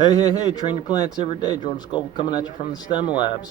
Hey, train your plants every day. Jordan Scoble coming at you from the STEM Lab.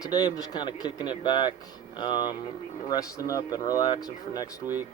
Today I'm just kind of kicking it back, resting up and relaxing for next week.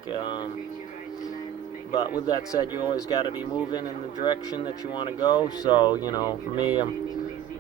But with that said, you always got to be moving in the direction that you want to go. For me,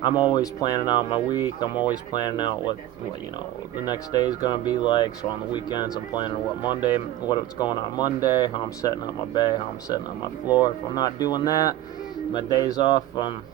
I'm always planning out my week. I'm always planning out what the next day is going to be like. So on the weekends, I'm planning what's going on Monday, how I'm setting up my bay, how I'm setting up my floor. If I'm not doing that, my days off, I'm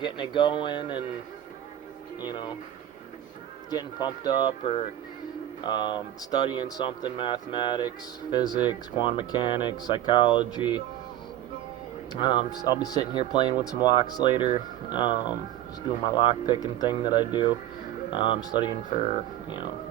getting it going and you know getting pumped up or studying something, mathematics, physics, quantum mechanics, psychology. I'll be sitting here playing with some locks later, just doing my lock picking thing that I do. Studying for,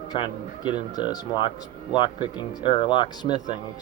trying to get into some lock picking or locksmithing,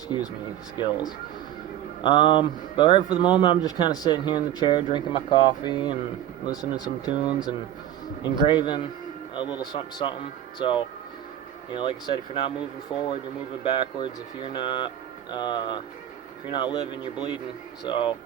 skills. But right for the moment, I'm just kind of sitting here in the chair, drinking my coffee and listening to some tunes and engraving a little something something. So, like I said, if you're not moving forward, you're moving backwards. If you're not living, you're bleeding. So,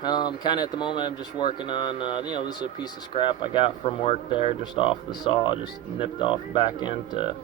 kind of at the moment, I'm just working on, this is a piece of scrap I got from work there, just off the saw, just nipped off the back end to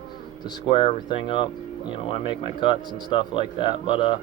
square everything up, when I make my cuts and stuff like that. But,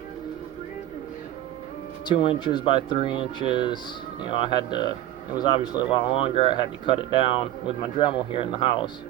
2 inches by 3 inches, it was obviously a lot longer. I had to cut it down with my Dremel here in the house.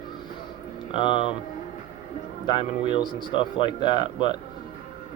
Diamond wheels and stuff like that, but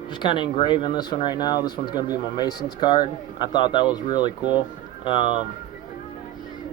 just kind of engraving this one right now. This one's going to be my Mason's card. I thought that was really cool.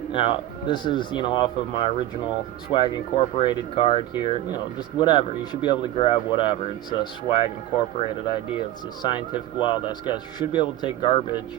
Now, this is, off of my original Swag Incorporated card here. Just whatever. You should be able to grab whatever. It's a Swag Incorporated idea. It's a scientific wild-ass guess. You should be able to take garbage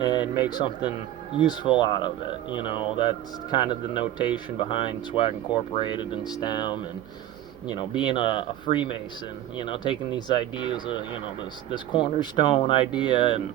and make something useful out of it. That's kind of the notation behind Swag Incorporated and STEM and, being a Freemason, taking these ideas, this cornerstone idea and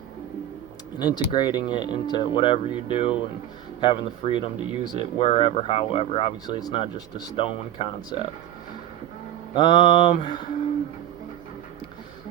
integrating it into whatever you do and having the freedom to use it wherever, however. Obviously, it's not just a stone concept.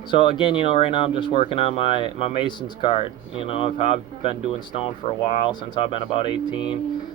So again, right now I'm just working on my Mason's card. I've been doing stone for a while, since I've been about 18.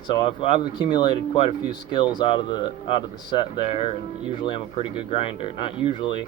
So I've accumulated quite a few skills out of the set there, and usually I'm a pretty good grinder. Not usually.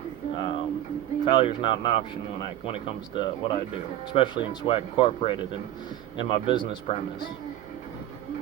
Failure's not an option when it comes to what I do, especially in Swag Incorporated and in my business premise.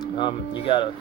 You gotta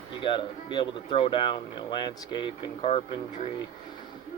be able to throw down, landscaping, carpentry,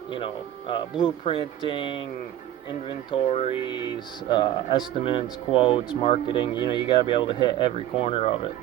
blueprinting, inventories, estimates, quotes, marketing. You gotta be able to hit every corner of it.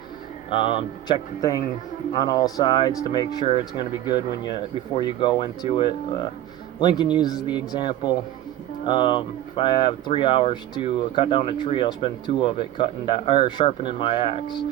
Check the thing on all sides to make sure it's going to be good before you go into it. Lincoln uses the example. If I have 3 hours to cut down a tree, I'll spend 2 of it sharpening my axe.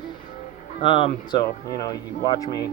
So you watch me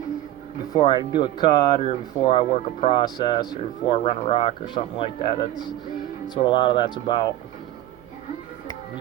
before I do a cut or before I work a process or before I run a rock or something like that. That's what a lot of that's about.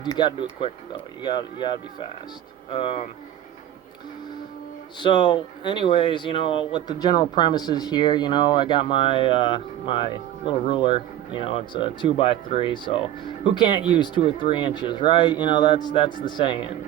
You got to do it quick though. You got to be fast. So, anyways, what the general premise is here, I got my my little ruler. It's a 2x3. So, who can't use 2 or 3 inches, right? That's the saying.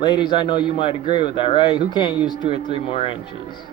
Ladies, I know you might agree with that, right? Who can't use 2 or 3 more inches?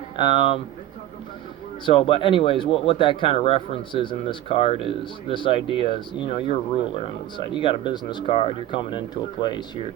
But anyways, what that kind of references in this card is this idea is, you're a ruler on the side. You got a business card. You're coming into a place. You're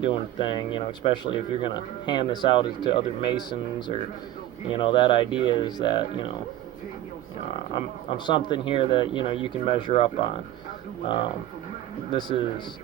doing a thing, especially if you're going to hand this out to other Masons or, that idea is that, I'm something here that, you can measure up on. This is,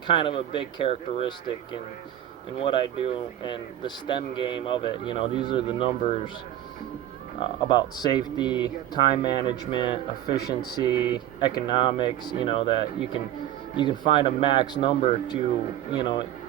kind of a big characteristic in what I do and the STEM game of it. These are the numbers about safety, time management, efficiency, economics, that you can find a max number to,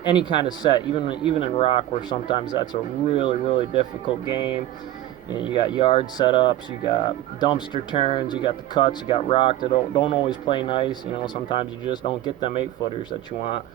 any kind of set, even in rock, where sometimes that's a really, really difficult game. You got yard setups, you got dumpster turns, you got the cuts, you got rock that don't always play nice. Sometimes you just don't get them 8-footers that you want.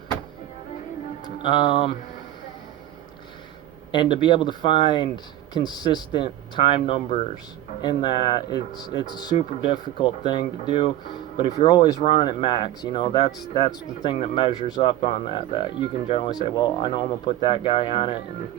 and to be able to find consistent time numbers in that, it's a super difficult thing to do. But if you're always running at max, that's the thing that measures up on that you can generally say, well, I know I'm gonna put that guy on it, and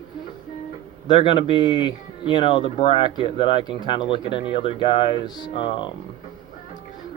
they're gonna be the bracket that I can kind of look at any other guy's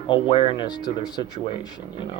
awareness to their situation.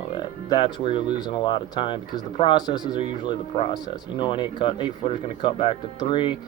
That's where you're losing a lot of time, because the processes are usually the process. An 8-footer is going to cut back to 3,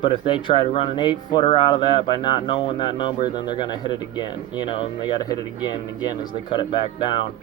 but if they try to run an 8-footer out of that by not knowing that number, then they're going to hit it again, and they got to hit it again and again as they cut it back down.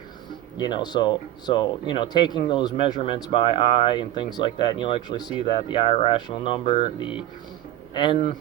So taking those measurements by eye and things like that, and you'll actually see that the eye rational number, the end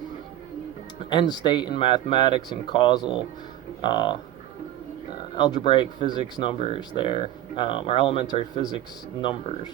state in mathematics and causal algebraic physics numbers there, or elementary physics numbers.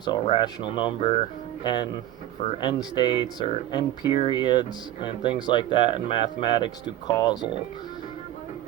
So a rational number, n for end states or end periods and things like that in mathematics to causal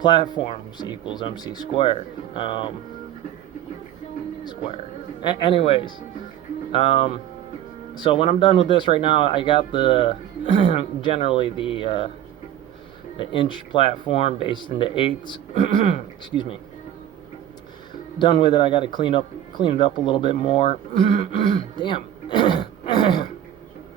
platforms equals mc squared. Anyways, so when I'm done with this right now, I got the generally the inch platform based into eighths. Excuse me. Done with it. I got to clean it up a little bit more. Damn.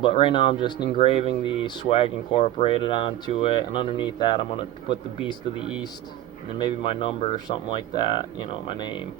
But right now I'm just engraving the Swag Incorporated onto it, and underneath that I'm gonna put the Beast of the East and maybe my number or something like that, my name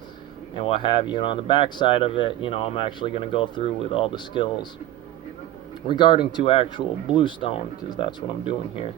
and what have you. And on the back side of it, I'm actually gonna go through with all the skills regarding to actual bluestone, because that's what I'm doing here,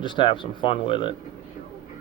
just to have some fun with it.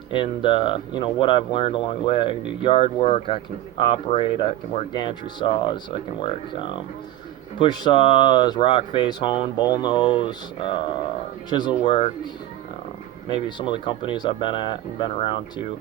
And what I've learned along the way, I can do yard work, I can operate, I can work gantry saws, I can work push saws, rock face, hone, bull nose, chisel work, maybe some of the companies I've been at and been around to.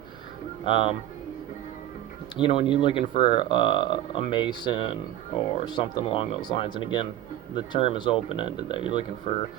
When you're looking for a mason or something along those lines, and again, the term is open-ended there. You're looking for,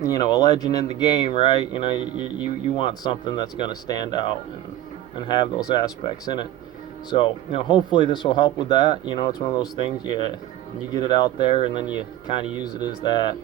a legend in the game, right? You want something that's going to stand out and have those aspects in it. So, hopefully this will help with that. It's one of those things, you get it out there, and then you kind of use it as that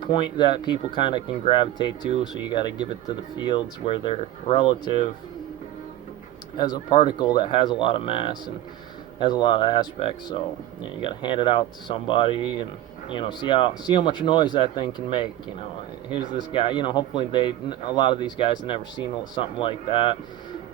point that people kind of can gravitate to. So you got to give it to the fields where they're relative as a particle that has a lot of mass and has a lot of aspects. So you got to hand it out to somebody and see how much noise that thing can make. Here's this guy. Hopefully a lot of these guys have never seen something like that.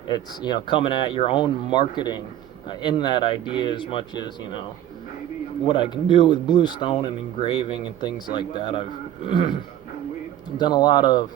It's coming at your own marketing in that idea, as much as what I can do with bluestone and engraving and things like that. I've done a lot of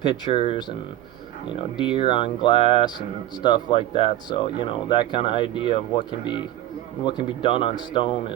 pictures and deer on glass and stuff like that. So that kind of idea of what can be done on stone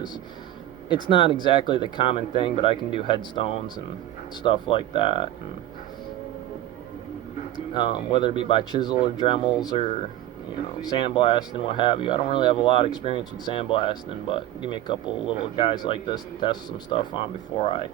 it's not exactly the common thing, but I can do headstones and stuff like that, and whether it be by chisel or Dremels or sandblast and what have you. I don't really have a lot of experience with sandblasting, but give me a couple of little guys like this to test some stuff on before I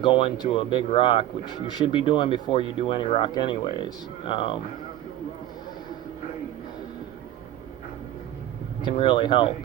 go into a big rock, which you should be doing before you do any rock anyways. Can really help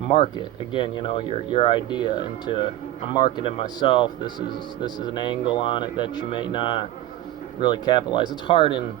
market again, your idea into a market in myself. This is an angle on it that you may not really capitalize. It's hard in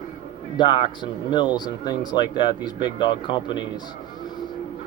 docks and mills and things like that, these big dog companies,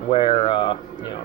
where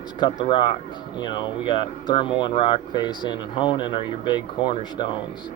it's cut the rock. We got thermal and rock facing and honing are your big cornerstones,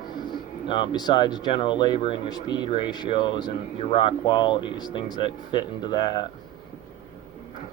besides general labor and your speed ratios and your rock qualities, things that fit into that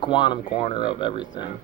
quantum corner of everything.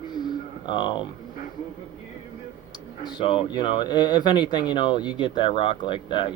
So if anything, you get that rock like that,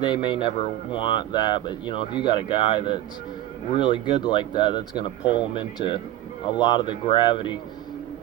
they may never want that, but if you got a guy that's really good like that, that's going to pull them into a lot of the gravity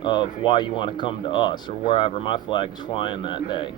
of why you want to come to us or wherever my flag is flying that day.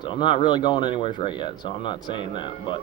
So I'm not really going anywhere right yet, so I'm not saying that. But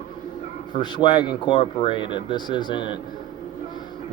for Swag Incorporated, this isn't,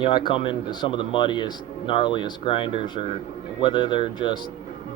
I come into some of the muddiest, gnarliest grinders, or whether they're just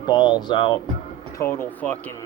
balls out, total fucking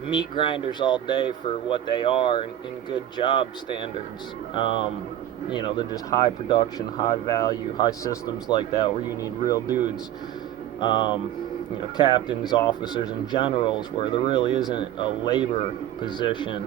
meat grinders all day for what they are in good job standards. they're just high production, high value, high systems like that where you need real dudes. Captains, officers, and generals, where there really isn't a labor position.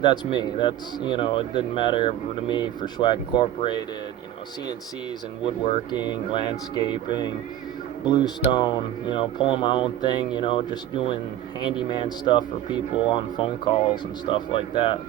That's me. It didn't matter to me for Swag Incorporated, CNCs and woodworking, landscaping, bluestone, pulling my own thing, just doing handyman stuff for people on phone calls and stuff like that.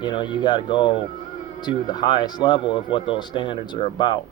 You got to go to the highest level of what those standards are about.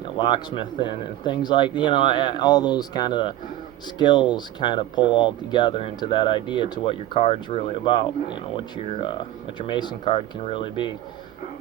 Locksmithing and things like, all those kind of skills kind of pull all together into that idea to what your card's really about, what your Mason card can really be.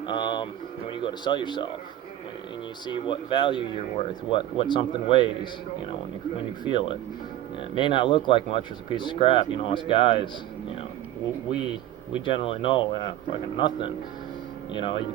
When you go to sell yourself and you see what value you're worth, what something weighs, when you feel it. It may not look like much as a piece of scrap, us guys, we generally know like nothing.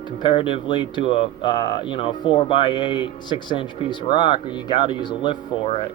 Comparatively to a 4x8 6-inch piece of rock, you got to use a lift for it.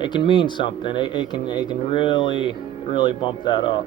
It can mean something. It can really bump that up.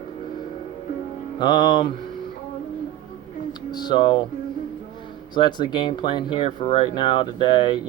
So that's the game plan here for right now today.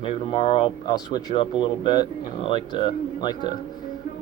Maybe tomorrow I'll switch it up a little bit. I like to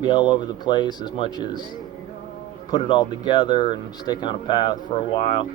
be all over the place as much as put it all together and stick on a path for a while.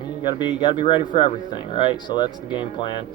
You gotta be ready for everything, right? So that's the game plan.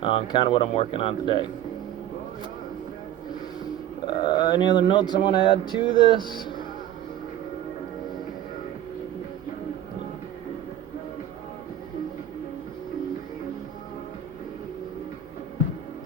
Kind of what I'm working on today. Any other notes I want to add to this?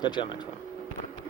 Catch you on the next one.